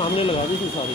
सामने लगा दी थी सारी।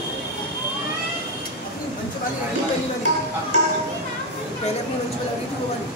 पहले अपनी मंच पे लगी थी वो वाली।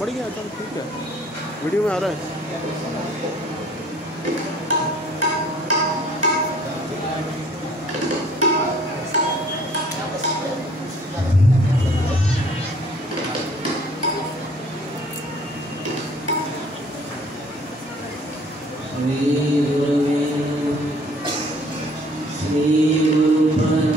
बढ़िया, चल ठीक है, वीडियो में आ रहा है।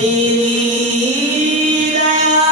तेरी दया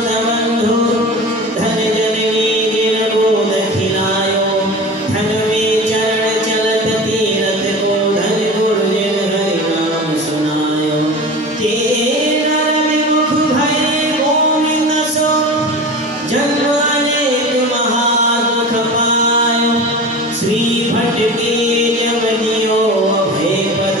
श्री भटके यमनियो भय पद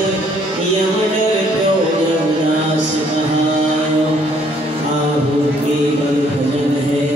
यम डर प्यो रघुदास कहायो। आहू केवल भजन है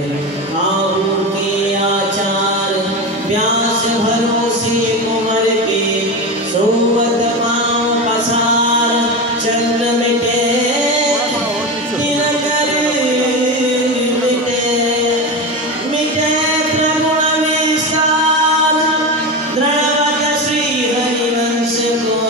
आहू के आचार व्यास भरोसे कुंवर के सोवत पाँव पसार चंद्र मिटे तिनकर मिटे मिटे त्रिगुण विस्तार द्रवत श्री हरिवंश को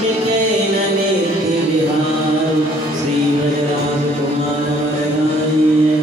मिटे न नित्य विहार। श्री ब्रजराज कुमार गाइए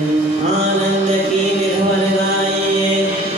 आनंद की विधवर गाइए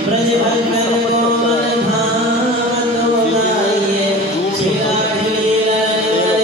ब्रज भक्तन को मन भावतो गाइए। श्री राधे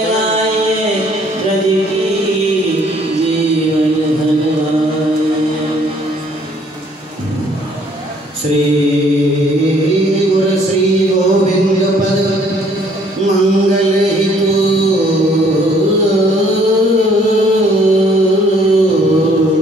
गाइए ब्रज की जीवन धन गाइए। श्री गुरु श्री गोविंद पद मंगल हेतु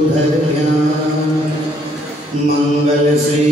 घर ज्ञान मंगल श्री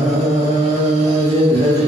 गजराज घर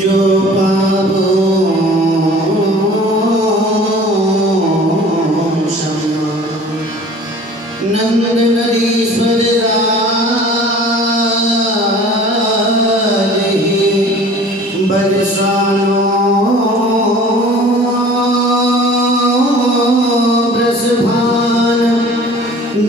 जो पावो क्षमा नंद नदीश्वर बरसानो ब्रसभान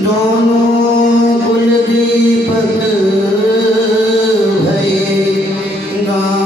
दोनों कुल दीपक भये गावहि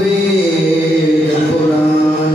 वेद पुराण।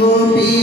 गोपी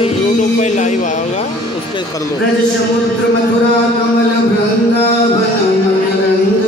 यूट्यूब पे लाइव आएगा उस पे कर लो। ब्रज समुद्र मथुरा कमल वृंदावन मकरंद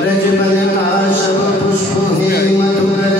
ब्रज बन का सब पुष्प हे मधुकर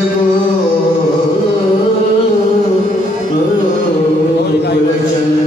गोकुलचंद।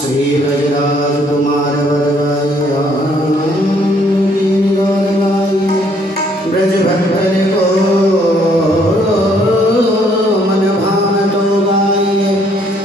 श्री ब्रजराज कुमार वरवाई ब्रज भक्तन को मन भावतो गाइए।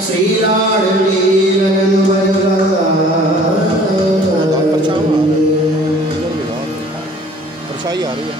श्री लाडली लगन परछाई आ रही है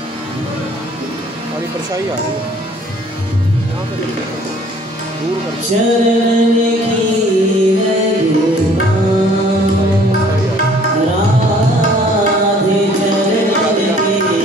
हमारी परछाई आ रही है यहाँ पे दूर कर चरण की राधे चरण की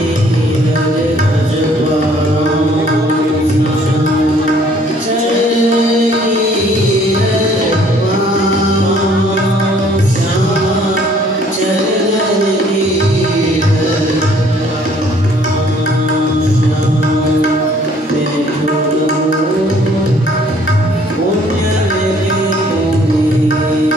पुण्य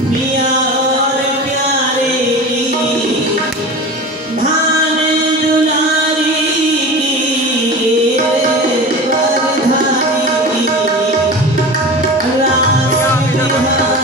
मिया और प्यारे की धान दुलारी की वरधारी की रास बिहारी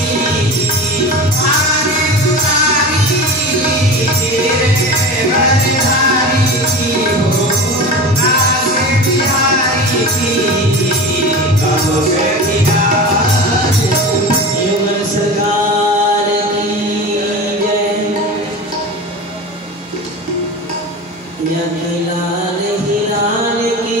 लाल ही लाल के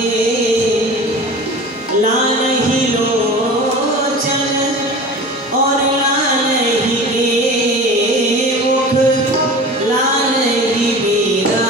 लाल ही लोचन और लाल ही मुख लाल ही मीरा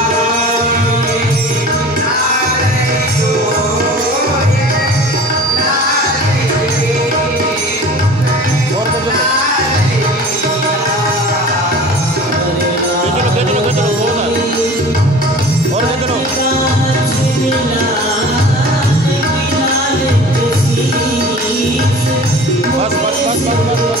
बस बस बस बस बस बस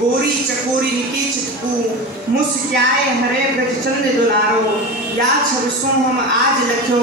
गोरी चकोरी निकी चितकू मुस्क्याए हरे ब्रज चंद दुलारो या छबसों हम आज लख्यो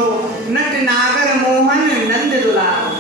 नट नागर मोहन नंद दुलारो।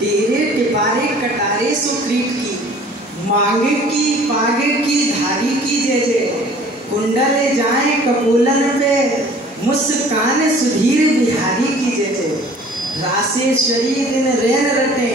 तेरे टिपारे कटारे सुक्रीट की मांगे की पागे की धारी की जय जय कुंडले जाए कपोलन पे मुस्कान सुधीर बिहारी की जय जय रासेश्वरी दिन रैन रटे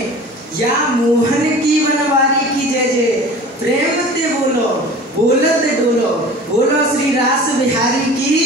या मोहन की बनवारी की जय जय प्रेम ते बोलो बोलत डोलो बोलो श्री रास बिहारी की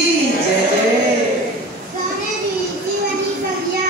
जय जय। सोने जीवनी प्रज्ञा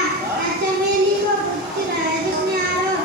चमेली को पुत्र जिसने आरो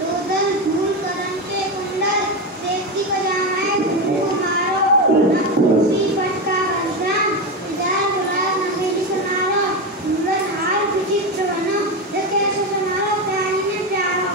लोदन फूल करम के कुंडल देखती को जामाए को मारो नक्सी पटका बलराम इधर गुलाब नखेली को नारो मुरन हाल विचित्र बनो जैसे समारो प्राणी में प्यारो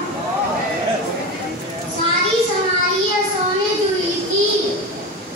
सारी समारी सोने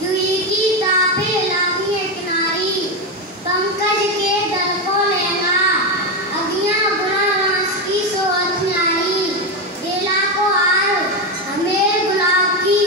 जुई की तापे लागी किनारी पंकज के दल को लेगा अगियां बुरा नाश की सोच न्यारी केला को आर हमें गुलाब की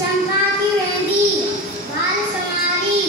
चंपा की वेंदी बाल समारी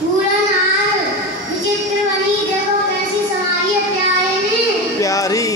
पूरन आर विचित्र बनी देखो कैसी समारी है प्यारे ने प्यारी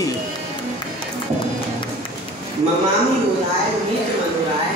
ममामी बोलाए मीत मनुराय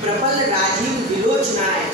प्रबल राजीव विलोचनाय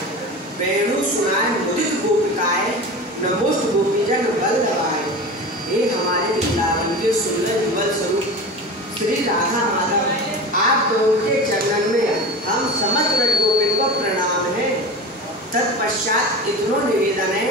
वेणु सुनाय मुदित गोपिकाय नमोस्त गोपीजन बल दवाए। हे हमारे लालन के सुंदर युगल स्वरूप श्री राधा माधव आप दोनों के चरणन में हम समस्त व्रज गोपिन को प्रणाम है। तत्पश्चात इतनो निवेदन है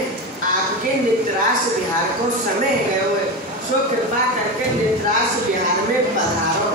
आपके नित्रास विहार को समय गयो है सो कृपा करके नित्रास विहार में पधारो।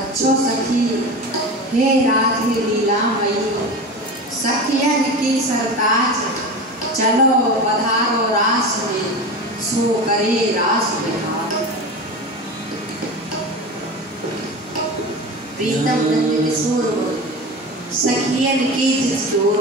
अच्छो सखी हे राधे लीलामयी सखियन की सरताज चलो पधारो रास में सो करे रास विहार। प्रीतम नंद किशोर सखियन की जिसोर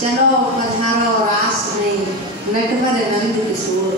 चलो पधारो रास में नटवर नंद किशोर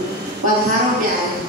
पधारो प्यारे।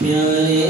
प्यारे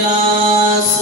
रास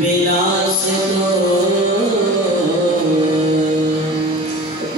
विलास को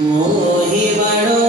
मोहि बड़ो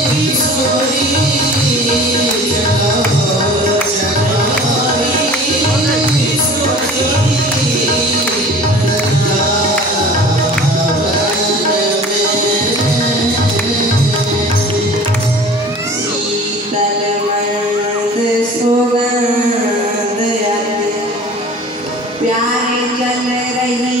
प्यारे चल रही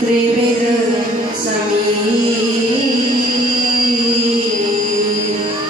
त्रिविध समीर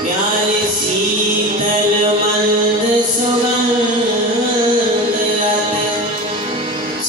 प्यारे शीतल मंद सुगंध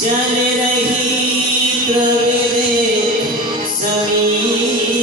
चल रही त्रिविध समीर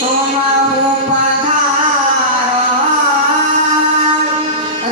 तुम हो पधारो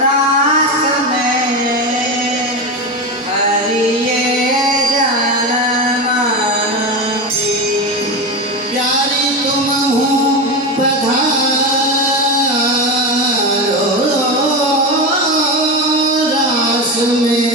रास में हरिये जनमन की। प्यारी तुम हो पधारो रास में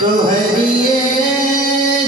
तो हरिये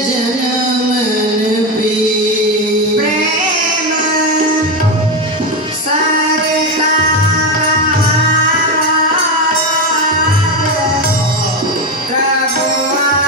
जनमन पी प्रेम सरता त्रिभुवन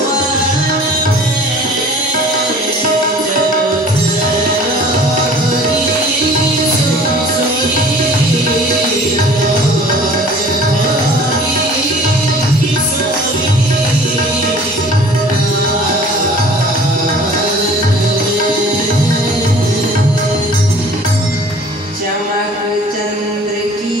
चमक चंद्र की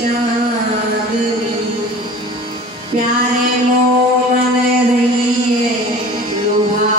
चांदनी प्यारे मोमन रही है लुभार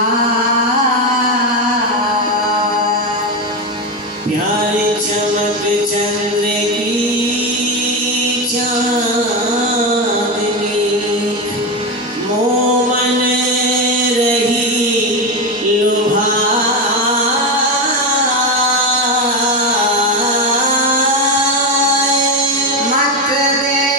प्यारे चमक चंद्र की चांदनी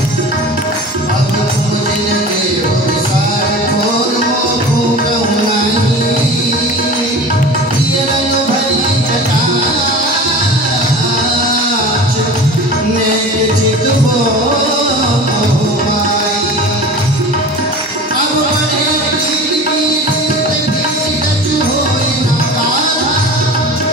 अब तुम जिनके हो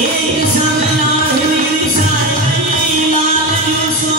एक संग लाडली साई लाल यूसो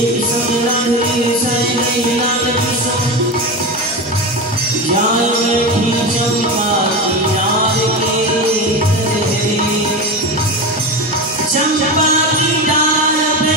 एक संग लाडली साई लाल यूसो जाय बैठी चंपा की डाल के तरह चंपा की डाल पे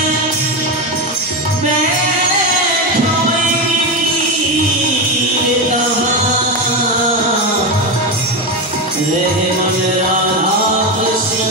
रहे मन राधा कृष्ण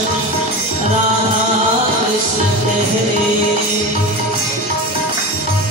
कहरे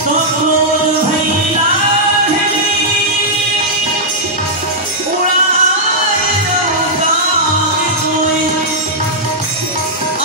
तो क्रोध भैला उड़ाए नौका कोई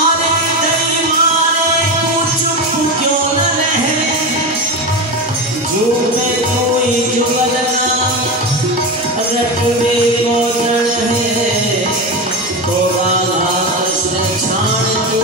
अरे दई मारे तू चुप क्यों न रहे जो मैं कोई जुगलना रटवे को दृढ़ है तो राधा कृष्ण छाण तू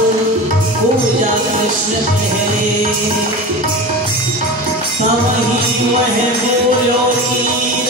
पूजा कृष्ण कहरे तब ही वह बोलो कीर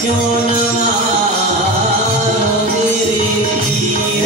क्यों न मारो मेरे पीर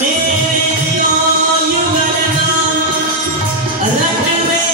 मेरे तो युगलना रटवे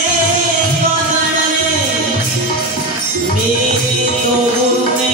को दृढ़ मेरे तो गुरु ने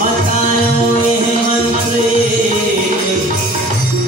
बतायो यह मंत्र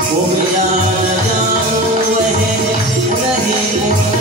वो मेरा न जानो वह रहे मुक्त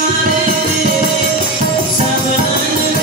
हरे सबनन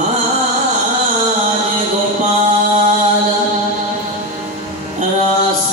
आज गोपाल रास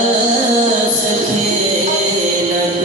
रस खेलत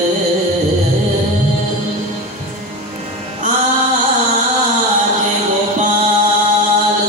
आज गोपाल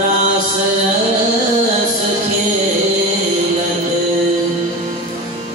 रास रस खेलत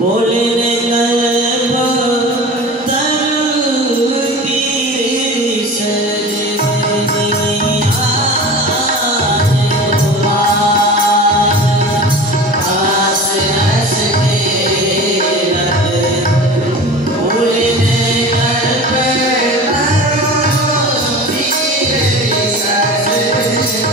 बोले रे कल्प तरु की सजने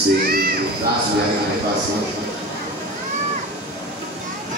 से रास बिहारी के पास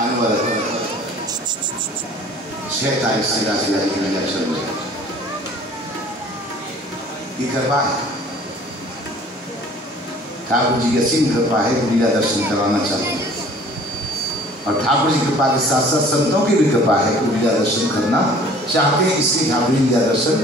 अनवरत 6 तारीख से रास बिहारी की लीला चल रही है। ये कृपा है, ठाकुर जी की असीम कृपा है कि लीला दर्शन कराना चाहते हैं, और ठाकुर जी की कृपा के साथ साथ संतों की भी कृपा है कि लीला दर्शन करना चाहते हैं, इसलिए ठाकुर जी लीला दर्शन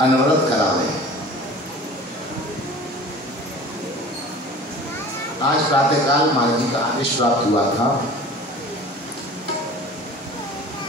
अनवरत करा रहे हैं। आज प्रातःकाल महाराज जी का आदेश प्राप्त हुआ था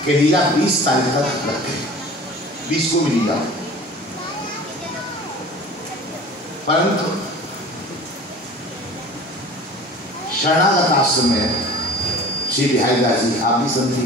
कि लीला 20 तारीख तक रखे, 20 को भी लीला। परंतु शरणागत आश्रम में श्री बिहारी दास जी आप भी समझी,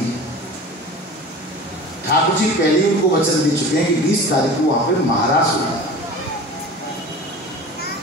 ठाकुर जी पहले उनको वचन दे चुके हैं कि 20 तारीख को वहां पर महाराज होगा।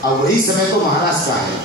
और वही समय तो महाराज का है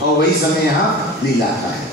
और वही समय यहाँ लीला का है,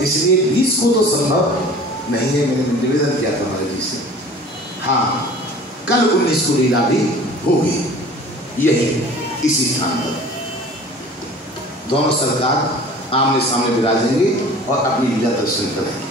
इसलिए 20 को तो संभव नहीं है। मैंने निवेदन किया था महाराज जी से, हाँ कल 19 को लीला भी होगी, यही इसी स्थान पर दोनों सरकार आमने सामने विराजेंगे और अपनी लीला दर्शन करेंगे।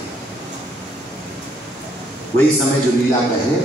वही समय जो लीला का है,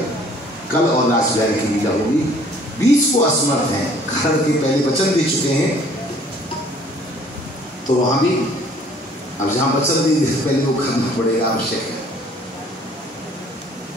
कल और रास बिहारी की लीला होगी। 20 को असमर्थ हैं, कारण के पहले वचन दे चुके हैं, तो वहां भी अब जहां वचन दे पहले वो करना पड़ेगा, आवश्यक है।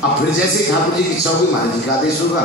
अब फिर जैसे ठाकुर जी की इच्छा होगी, महाराज जी का आदेश होगा,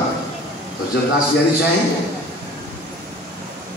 तो जब रास बिहारी चाहेंगे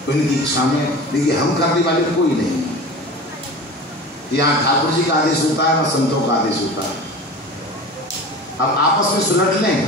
उनकी इच्छा में, देखिए हम करने वाले कोई नहीं, यहाँ ठाकुर जी का आदेश होता है, वहां संतों का आदेश होता है। अब आपस में सुलट लें,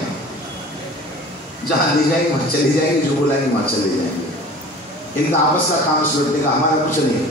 जहां ले जाएंगे वहां चले जाएंगे, जो बोलाएंगे वहां चले जाएंगे। इनका आपस का काम सुलटने का, हमारा कुछ नहीं।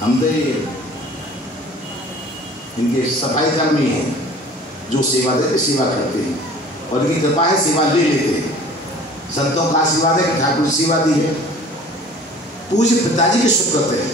हम तो इनके सफाई कर्मी हैं, जो सेवा देते सेवा करते हैं, और इनकी कृपा है सेवा ले लेते हैं। संतों का आशीर्वाद है कि ठाकुर जी सेवा दी है। पूज्य पिताजी के सुकृत है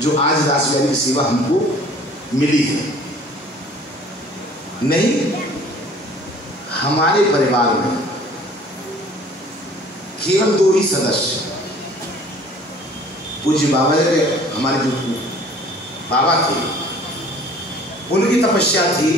जो आज रास बिहारी की सेवा हमको मिली है। नहीं, हमारे परिवार में केवल 2 ही सदस्य, पूज्य बाबा के हमारे जो बाबा थे, उनकी तपस्या थी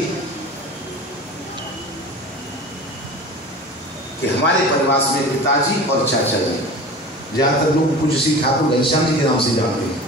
कि हमारे परिवार में पिताजी और चाचा जी, ज्यादातर लोग पूज्य श्री ठाकुर घनश्याम जी के नाम से जानते हैं,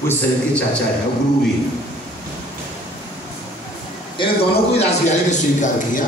कोई शरीर के चाचा है और गुरु भी। इन दोनों को रास बिहारी ने स्वीकार किया।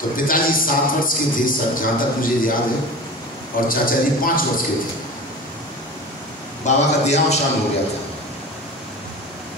तो पिताजी 7 वर्ष के थे जहां तक मुझे याद है, और चाचा जी 5 वर्ष के थे। बाबा का देहावसान हो गया था,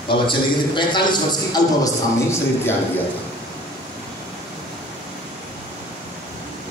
बाबा चले गए थे 45 वर्ष की अल्प अवस्था में ही शरीर त्याग किया था।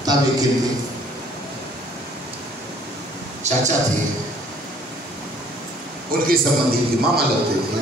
तब एक चाचा थे, उनके संबंधी के मामा लगते थे,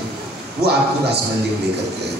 वो आपको रासमंडी में लेकर के आए थे।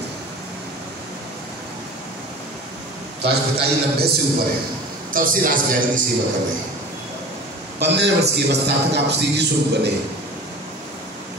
तो आज पिताजी 90 से ऊपर है, तब से रास बिहारी की सेवा कर रहे हैं। 15 वर्ष की अवस्था तक आप श्री जी स्वरूप बने।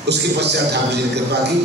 उसके पश्चात ठाकुर जी ने कृपा की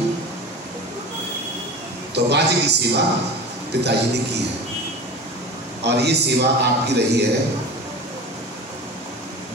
तो बाजी की सेवा पिताजी ने की है, और ये सेवा आपकी रही है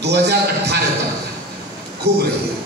2018 तक खूब रही है।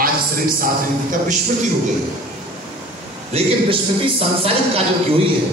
आज शरीर साथ नहीं दिखता, विस्मृति हो गई है, लेकिन विस्मृति सांसारिक कार्यों की हुई है,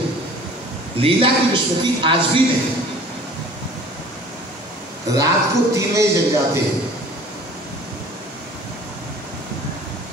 लीला की विस्मृति आज भी नहीं। रात को 3 बजे जग जाते हैं,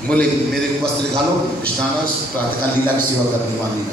बोले मेरे वस्त्र निकालो, स्नान प्रातःकाल लीला की सेवा करने वाली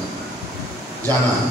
जाना है।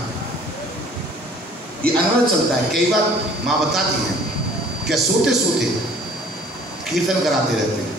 ये अनवरत चलता है। कई बार माँ बताती हैं क्या सोते सोते कीर्तन कराते रहते हैं,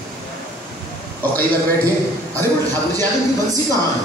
और कई बार बैठे, अरे बोले ठाकुर जी आगे बंसी कहाँ है,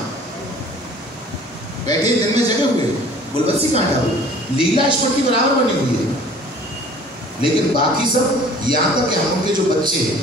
बैठे दिन में जगे हुए, बोल बंसी कहाँ है, लीला स्मृति बराबर बनी हुई है। लेकिन बाकी सब, यहाँ तक कि हम उनके जो बच्चे हैं,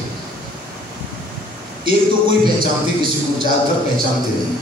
एक तो कोई पहचानते, किसी को ज़्यादातर पहचानते नहीं,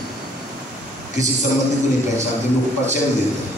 किसी संबंधी को नहीं पहचानते, लोग परिचय नहीं देते।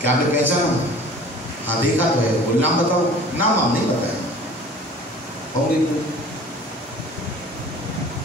क्या आपने पहचाना? हाँ देखा तो है, बोल नाम बताओ, नाम आप नहीं बताया होंगे।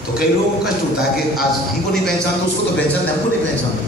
तो कई लोगों को कष्ट होता है कि आज हमको नहीं पहचानते, उसको तो पहचानते, हमको नहीं पहचानते,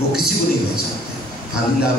वो किसी को नहीं पहचानते। हाँ लीला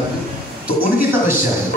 तो उनकी तपस्या है।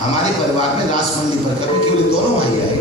हमारे परिवार में रासमंडी पर कभी केवल दोनों भाई आए,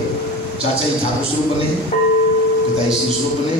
चाचा जी ठाकुर स्वरूप बने, पिताजी श्री स्वरूप बने।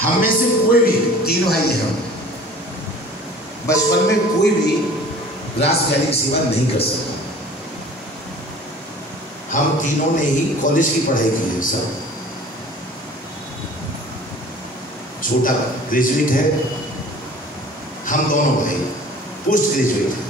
हम में से कोई भी 3 भाई हैं, हम बचपन में कोई भी रास बिहारी की सेवा नहीं कर सकता। हम तीनों ने ही कॉलेज की पढ़ाई की है। सब छोटा ग्रेजुएट है, हम दोनों भाई पोस्ट ग्रेजुएट हैं,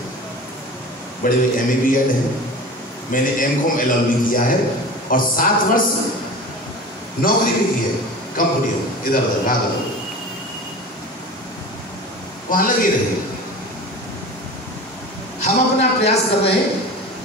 बड़े MA BEd है, मैंने एमकॉम LLB किया है और 7 वर्ष नौकरी भी की है कंपनियों इधर उधर भागल वहां लगे रहे। हम अपना प्रयास कर रहे हैं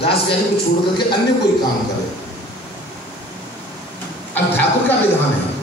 रासबिहारी को छोड़ करके अन्य कोई काम करें। अब ठाकुर का विधान है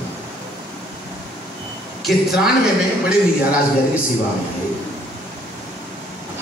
कि 93 में बड़े भैया रासबिहारी की सेवा में है।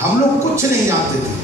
हम लोग कुछ नहीं जानते थे,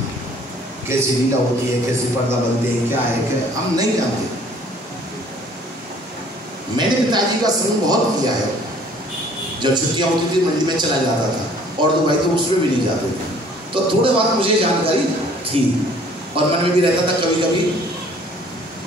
कैसी लीला होती है, कैसे पर्दा बनते हैं, क्या है क्या, हम नहीं जानते। मैंने पिताजी का संग बहुत किया है। जब छुट्टियां होती थी मंडी में चला जाता था और तो भाई तो उसमें भी नहीं जाते थे, तो थोड़े बहुत मुझे जानकारी थी और मन में भी रहता था कभी कभी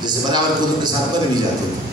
जैसे बराबर खुद के साथ पर भी जाते थे।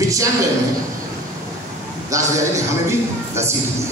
95 में रासबिहारी ने हमें भी घसीट दिया।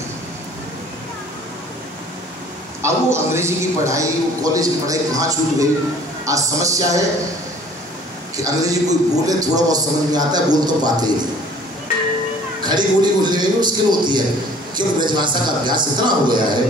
अब वो अंग्रेजी की पढ़ाई, वो कॉलेज की पढ़ाई कहाँ छूट गई। आज समस्या है कि अंग्रेजी कोई बोले थोड़ा बहुत समझ में आता है, बोल तो पाते ही नहीं। खड़ी बोली बोलने में मुश्किल होती है क्यों, ब्रजभाषा का अभ्यास इतना हो गया है।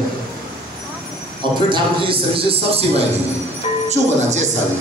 और फिर ठाकुर जी की सर्विस से सब सेवाएं ली जो बना जैसा भी।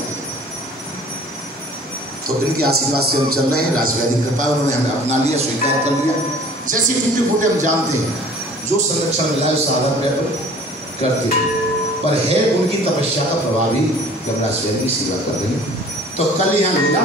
तो इनके आशीर्वाद से हम चल रहे हैं। रासबिहारी की कृपा उन्होंने हमें अपना लिया, स्वीकार कर लिया। जैसे टूटे फूटे हम जानते हैं, जो संरक्षण मिला है उस आधार पर करते हैं, पर है उनकी तपस्या का प्रभाव ही कि हम रासबिहारी की सेवा कर रहे हैं। तो कल यहाँ लीला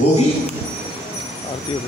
होगी।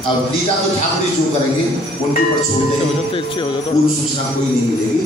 अब लीला तो ठाकुर जी जो करेंगे उनके ऊपर छोड़ देंगे, पूर्व सूचना कोई नहीं मिलेगी।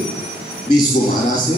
20 को महाराज से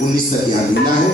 19 तक यहाँ लीला है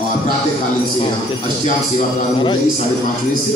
और प्रातःकालीन से यहाँ अष्टयाम सेवा प्रारंभ हो जाएगी 5:30 बजे से।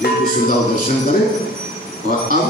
जिनको सुविधा हो दर्शन करें। और अब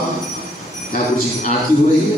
ठाकुर जी की आरती हो रही है।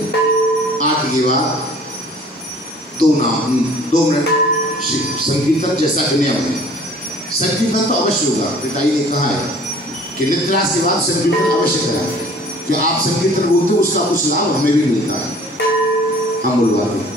आरती के बाद 2 मिनट संकीर्तन जैसा कि नियम है। संकीर्तन तो अवश्य होगा, पिताजी ने कहा है कि निद्रा के बाद संकीर्तन अवश्य कराएं कि आप संकीर्तन बोलते हो उसका कुछ लाभ हमें भी मिलता है, हम बुलवाते हैं।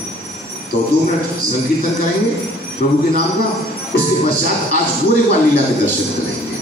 तो 2 मिनट संकीर्तन करेंगे प्रभु के नाम का। उसके पश्चात आज गोरे का लीला के दर्शन करेंगे।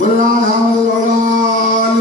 बलराम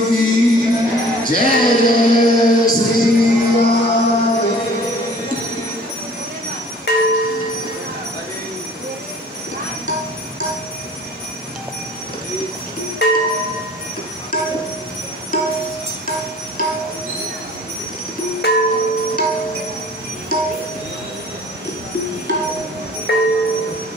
की जय जय श्री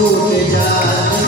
छूट जाए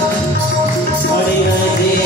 पड़ी रहे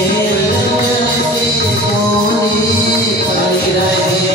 कोने पड़ी रहे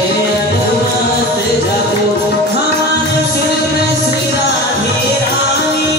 अनवरत जगो हमारे सिर में श्री राधे रानी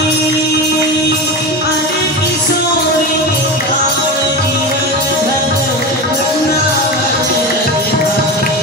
अरे किशोरी काल की रंगत नावत रहे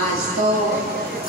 आज तो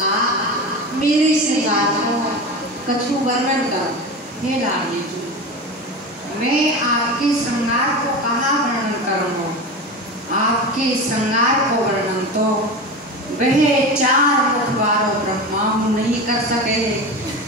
आप मेरे श्रृंगार को कछु वर्णन कर। हे लाडली जी, मैं आपके श्रृंगार को कहाँ वर्णन करूँ? आपके श्रृंगार को वर्णन तो वह 4 मुख वालों ब्रह्मा नहीं कर सके,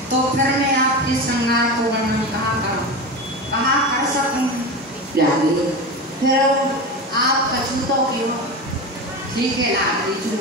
तो फिर मैं आपके श्रृंगार को वर्णन कहाँ करूँ, कहाँ कर सकूँ? प्यारी, फिर आप कछु तो क्यों? ठीक है लाडली जी,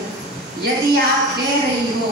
यदि आप कह रही हो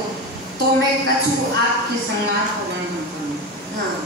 तो मैं कछु आपके श्रृंगार को वर्णन करूँ। हाँ।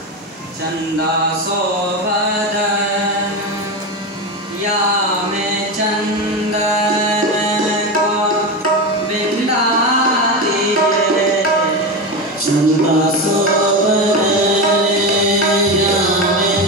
चंदा सोबदन या मैं चंदन को बिंदाती है चंदा सोबदन या मैं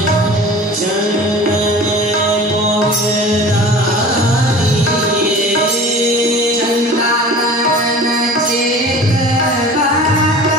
चंदन को बिंदाती है चंदन चेत बात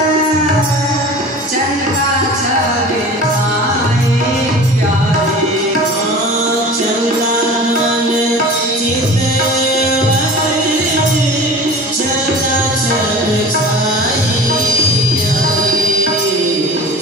चंदा छबे आए प्यारे चंदन चित चंदा छब छाई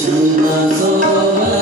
चंदा सोबदन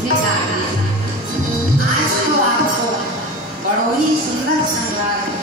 हे लाडली, आज तो आपको बड़ो ही सुंदर श्रृंगार है।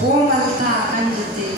कोमलता कंजते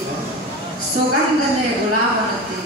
सुगंध ले गुलाबनते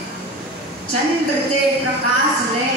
चंद्र ते प्रकाश ले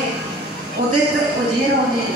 उदित उजेरो ने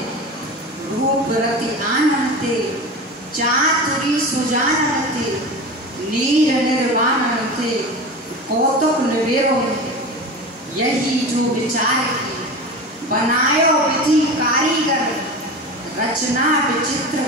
रूप रति आनंते चातुरी सुजानते नीर निर्वाणते कौतुक निवेरो ने यही जो विचार की बनायो विधि कारीगर रचना विचित्र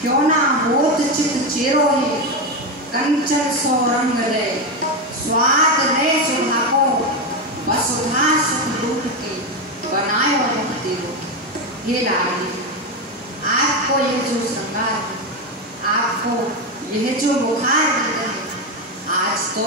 क्यों ना होत चित चेरो है कंचन सो रंग ले स्वाद ले सुधा को वसुधा सुख लूट के बनायो मुक्ति रो। हे लाडली, आपको यह जो श्रृंगार है, आपको यह जो बुखार है, आज तो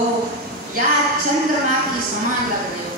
या चंद्रमा की समान लग रहे हो,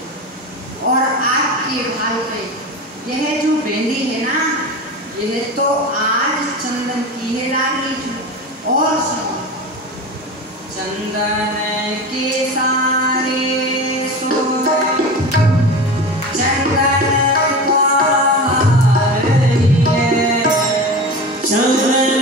और आपके भाल पे यह जो बेंदी है ना, यह तो आज चंदन की है लाडली जी। और सुनो, चंदन के सारे सोने चंदन को हारिए चंदन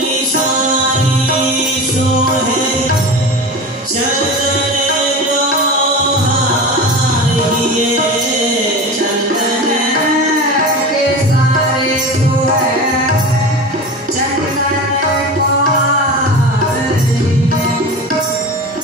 की सारी सोहे चंदन को हारिए चंदन के सारे सोहे चंदन को हारिए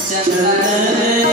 चंदन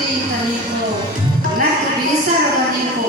भक्ति तनी को लट बेसर बनी को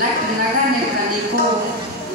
लट लगन कनी को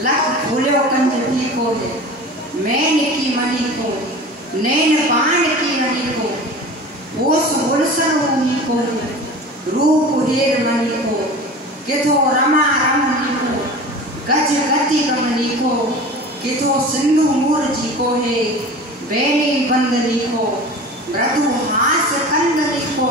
लट फूलो कंज भी को है मैन की मणि को नैन बाण की मणि को ओस गुलशन भूमि को रूप हेर मणि को किथो रमा रमणी को गज गति कमनी को किथो सिंधु मूर जी को है वेणी बंदनी को मृदु हास कंदनी को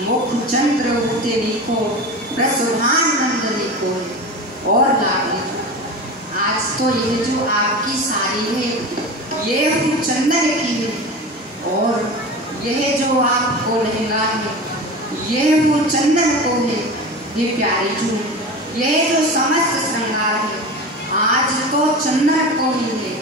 मुख चंद्र उतनी को प्रसुभान नंदनी को और लागी। आज तो यह जो आपकी साड़ी है ये चंदन की है और यह जो आपको लहंगा है ये वो चंदन को है। ये प्यारी जो यह जो समस्त श्रृंगार है आज तो चंदन को ही है।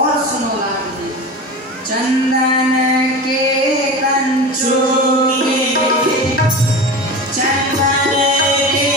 और सुनो लागी चंदन के कंचों के चंदन के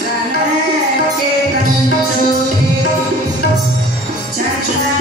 चंदन के कंचों के चंदन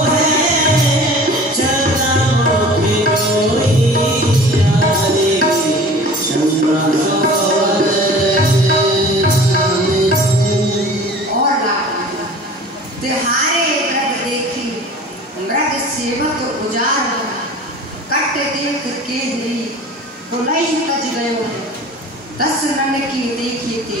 दस ननकी देखी थी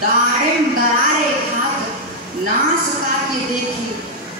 दाड़िम दरारे खात नास काके देखी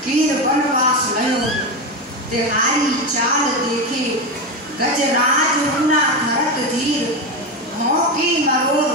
कीर बनवास लयो तिहारी चाल देखे गजराज उना धरत धीर भौंकी मरोर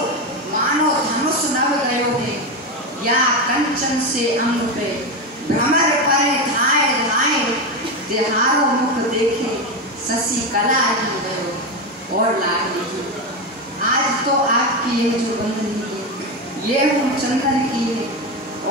मानो धनुष नव गयो है या कंचन से अंग पे भ्रमर परे धाए धाए तिहारो मुख देखे शशि कला ही गयो। और लागी आज तो आपकी यह जो बंधनी है ये वो चंदन की है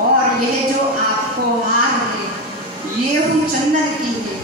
और यह जो आपको हार है ये वो चंदन की है।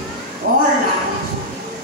और लागी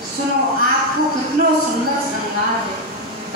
सुनो आपको कितना सुंदर श्रृंगार है।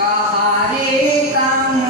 कहारे काम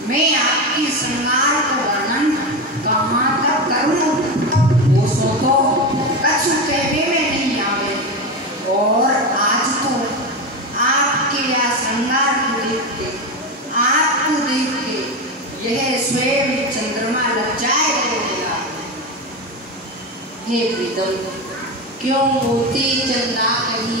क्यों मोती चंदा कही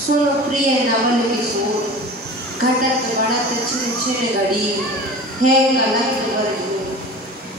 सुन प्रिय नवल किशोर घटत बढ़त छिन छिन घड़ी है कलक वर्जू।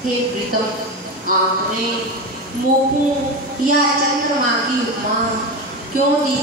हे प्रीतम आपने मोकू या चंद्रमा की उपमा क्यों दी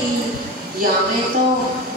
या में तो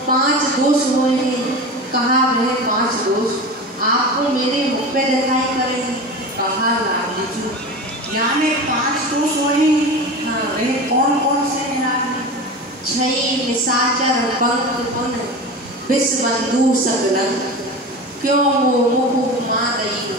5 दोष हुए हैं कहा वह 5 दोष आपको मेरे मुख पे दिखाई करे कहा लाडलीजू या में 5 दोष हुए हैं। हाँ वे कौन कौन से हैं? छई निशाचर पंख पुन विष बंधु सगलन क्यों वो मुख उपमा दई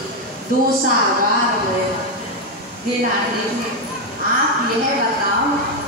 दोषागार में। हे लाडली आप यह बताओ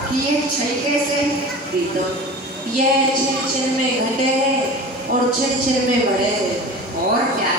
कि ये छई कैसे प्रीतम यह छिन छिन में घटे हैं और छिन छिन में बढ़े हैं। और क्या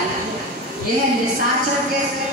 यह निशाचर कैसे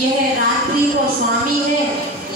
यह रात्रि को स्वामी है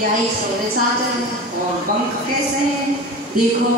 यही सो निशाचर है। और पंख कैसे हैं देखो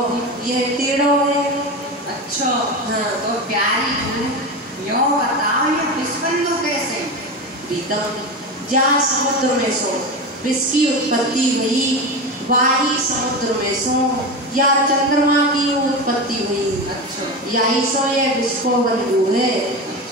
यह टेढ़ो है। अच्छा हाँ तो प्यारी यो बताओ ये विषबंधु कैसे प्रीतम जा समुद्र में सो विष की उत्पत्ति हुई वाही समुद्र में सो या चंद्रमा की उत्पत्ति जाई सो ये विस्को बंधु है।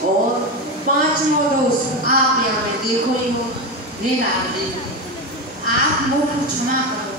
और पांचवा दोस्त आप यहाँ में देखो ही हो, हे लाडली आप मुझ क्षमा करो,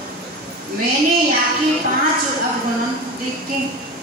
मैंने यहाँ के 5 अवगुणों देख के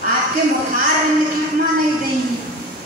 आपके मुखार में क्षमा नहीं दी।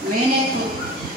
मैंने तो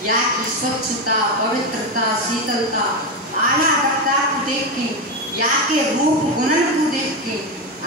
यहाँ की स्वच्छता, पवित्रता, शीतलता, आह्लादकता को देख के, यहाँ के रूप गुणन को देख के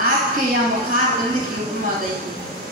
आपके यहाँ मुखार गंध की उपमा दी।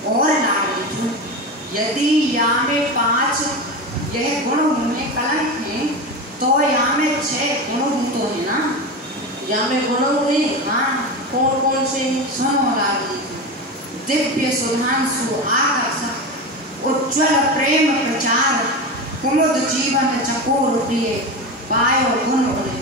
और लाडली जी यदि यहाँ में 5 यह गुण में कलंक है तो यहाँ में 6 गुण तो है ना। यहाँ में गुण हुए, हाँ कौन कौन से? सुनो लाडली, दिव्य सुधांशु आकर्षक उज्ज्वल प्रेम प्रचार कुमुद जीवन चकोर प्रिय पायो गुण उन्हें।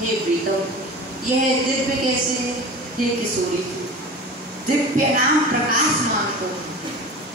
हे प्रीतम यह दिव्य कैसे है? हे किशोरी दिव्य नाम प्रकाशमान को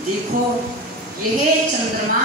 देखो, यह चंद्रमा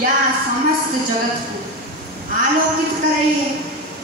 या समस्त जगत को आलोकित करे है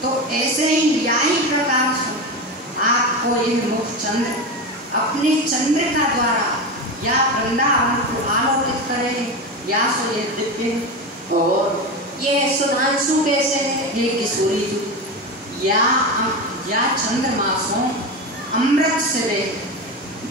तो ऐसे ही यही प्रकाश आपको यह मुख चंद्र अपनी चंद्रिका द्वारा या वृंदावन को आलोकित करे, या सो ये दिव्य। और यह सुधांशु कैसे है? ये किशोरी जी या चंद्रमासों अमृत से वे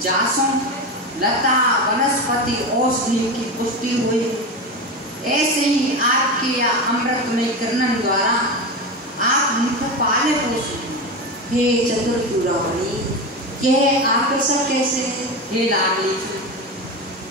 जासों लता वनस्पति औषधि की पुष्टि हुई, ऐसे ही आपके या अमृत में किरण द्वारा आप उनको पाले पोषे। हे चतुर्चूड़ामणि यह आकर्षक कैसे है? हे लाडली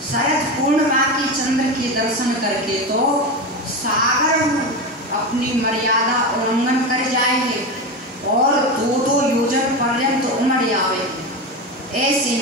शरद पूर्णिमा की चंद्र के दर्शन करके तो सागर अपनी मर्यादा उल्लंघन कर जाएंगे और 2-2 योजन पर्यंत उमड़ जावे। ऐसे ही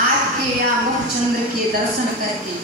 आपके या मुख चंद्र के दर्शन करके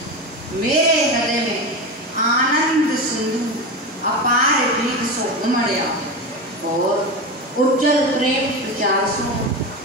मेरे हृदय में आनंद सिंधु अपार वेग सो उमड़ जावे। और उज्जवल प्रेम प्रचार सो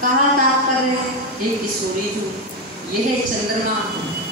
कहा तात्पर्य है? हे किशोरी जी यह चंद्रमा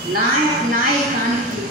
नायक नायिकान की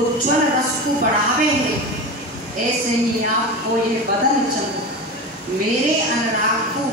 उज्ज्वल रस को बढ़ावे है, ऐसे ही आपको यह बदन चंद्र मेरे अनुराग को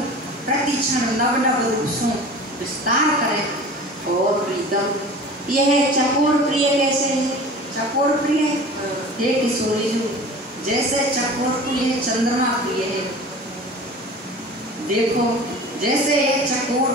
प्रति क्षण नव नव रूप से विस्तार करे। और प्रीतम यह चकोर प्रिय कैसे है? चकोर प्रिय हे किशोरी जी जैसे चकोर को यह चंद्रमा प्रिय है। देखो जैसे ये चकोर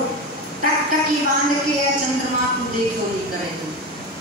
टकटकी बांध के चंद्रमा को देखो ही करे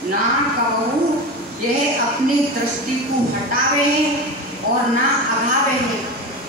ना कहू यह अपनी दृष्टि को हटावे है और ना अभावे है,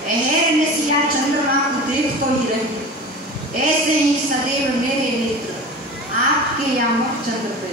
अहर निशिया चंद्रमा को देख तो ही रहे। ऐसे ही सदैव मेरे नेत्र आपके या मुख चंद्र पे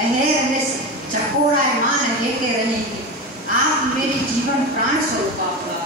अहर निश चकोरायमान है के रहेंगे। आप मेरी जीवन प्राण स्वरूप आपका।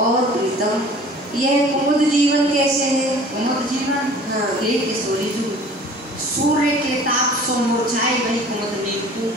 और प्रीतम यह कुमुद जीवन कैसे है? कुमुद जीवन हे किशोरी जी सूर्य के ताप सो मुरझाए वही कुमुद मेघ को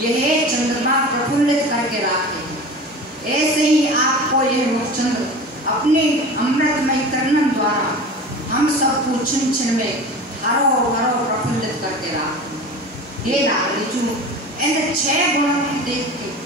यह चंद्रमा प्रफुल्लित करके रखे। ऐसे ही आपको यह मुख चंद्र अपने अमृतमय किरण द्वारा हम सबको छिन छिन में हरो हरो प्रफुल्लित करके रखे। हे लाडली जी इन 6 गुणों को देख के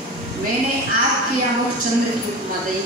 मैंने आपके मुख चंद्र की उपमा दी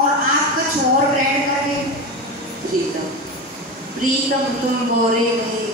और आप कुछ और ग्रहण करके। प्रीतम प्रीतम तुम गोरे नहीं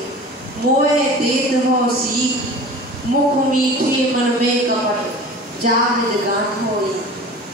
मोए देत हो सीख मुख मीठे मन में कपट जाविद गांठ होई।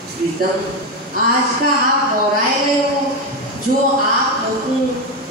प्रीतम आज का आप गौराए गए हो, जो आप लोगों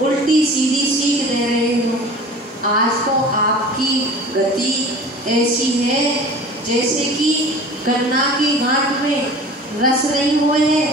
उल्टी सीधी सीख दे रहे हो। आज तो आपकी गति ऐसी है जैसे कि गन्ना की गांठ में रस नहीं हुए हैं,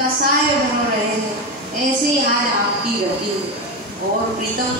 कसाय बन रहे हैं, ऐसे आज आपकी गति। और प्रीतम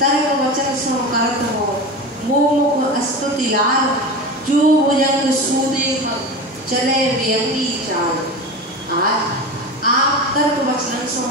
तर्क वचन सो करत हो मोह मुख स्तुति लाल जो भुजंग सूदे चले व्यंगी चाल। आज आप तर्क वचन सो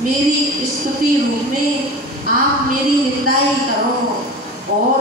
मेरी स्तुति रूप में आप मेरी निंदाई करो। और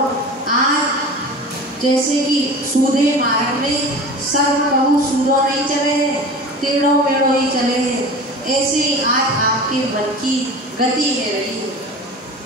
आज जैसे कि सूदे मार्ग में सब कहूँ सूदो नहीं चले हैं, टेढ़ो मेढ़ो ही चले हैं, ऐसे ही आज आपके मन की गति है रही है।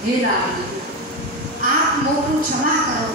हे लाडली आप मोह को क्षमा करो।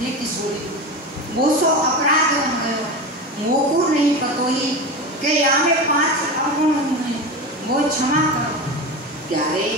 हे किशोरी मोह सो अपराध बन गयो, मोह को नहीं पतो ही कि यहाँ में 5 अवगुण हैं, मोह क्षमा करो। प्यारे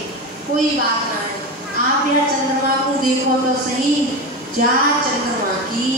कोई बात ना है, आप यह चंद्रमा को देखो तो सही, क्या चंद्रमा की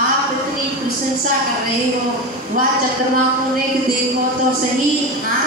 आप इतनी प्रशंसा कर रहे हो? वह चंद्रमा को देखो तो सही,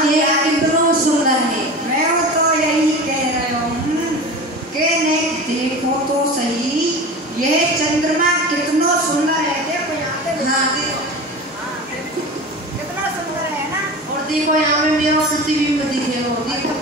ये कितना सुंदर है। मैं तो यही कह रहा हूँ कि देखो तो सही, ये चंद्रमा कितना सुंदर है। देखो यहाँ पे, हाँ देखो, कितना सुंदर है ना। और देखो यहाँ में मेरा प्रतिबिंब दिखे हो। देखो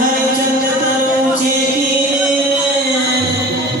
हरिचंद्र तरोचे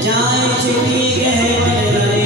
जाए चिटी गहरे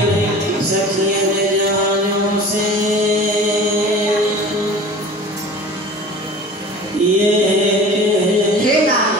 सखियन जानों से हे लाल,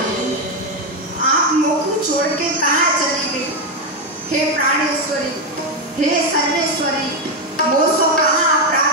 आप मुख छोड़ के कहाँ चली गई? हे प्राणेश्वरी, हे सर्वेश्वरी, मोसो कहाँ अपराध?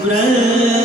ब्रह्म